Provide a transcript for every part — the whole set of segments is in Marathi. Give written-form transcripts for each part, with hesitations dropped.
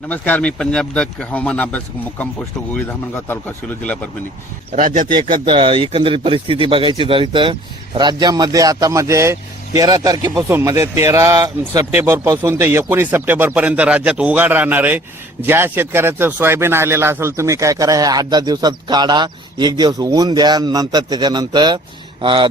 नमस्कार, मी पंजाब दक हवामान अभ्यासक मुक्काम पोस्ट गोळी धामणगाव तालुका शिरूर जिल्हा परभणी. राज्यात एकंदरीत परिस्थिती बघायची झाली तर राज्यामध्ये आता 13 तारखेपासून 13 सप्टेंबर पासून ते 19 सप्टेंबर पर्यंत राज्यात उघाड राहणार आहे. ज्या शेतकऱ्याचं सोयाबीन आलेलं असेल तुम्ही काय करा, हे 8-10 दिवसात काढा, एक दिवस ऊन द्या, नंतर त्याच्यानंतर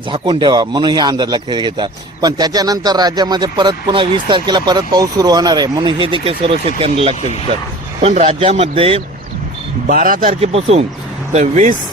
झाकून ठेवा म्हणून हे अंदाज लक्षात घेतात. पण त्याच्यानंतर राज्यामध्ये पुन्हा 20 तारखेला परत पाऊस सुरू होणार आहे म्हणून हे देखील सर्व शेतकऱ्यांना लक्षात घेतात. पण राज्यामध्ये 12 तारखेपासून तर 20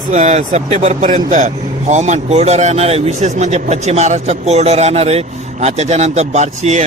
सप्टेंबर पर्यंत हवामान कोरडं राहणार आहे. विशेष म्हणजे पश्चिम महाराष्ट्रात कोरडं राहणार आहे. त्याच्यानंतर बार्शी,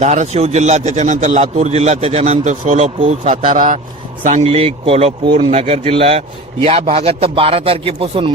धाराशिव जिल्हा, त्याच्यानंतर लातूर जिल्हा, त्याच्यानंतर सोलापूर, सातारा, सांगली, कोल्हापूर, नगर जिल्हा या भागात तर 12 तारखेपासून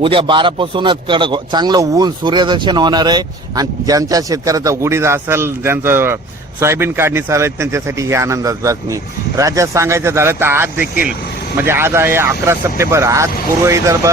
उद्या 12 पासूनच कडक चांगलं ऊन सूर्यदर्शन होणार आहे. आणि ज्यांच्या शेतकऱ्याचा उडीद असेल, ज्यांचं सोयाबीन काढणी चालू आहे, त्यांच्यासाठी ही आनंदाची बातमी. राज्यात सांगायचं झालं तर आज देखील आज आहे 11 सप्टेंबर. आज पूर्व विदर्भ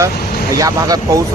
या भागात पाऊस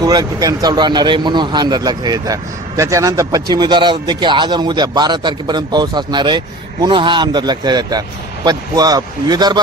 तुरळक ठिकाणी चालू राहणार आहे म्हणून हा अंदाज लक्षात घ्यायचा. त्याच्यानंतर पश्चिम विदर्भात देखील आज आणि उद्या 12 तारखेपर्यंत पाऊस असणार आहे म्हणून हा अंदाज लक्षात घ्यायचा. पण विदर्भ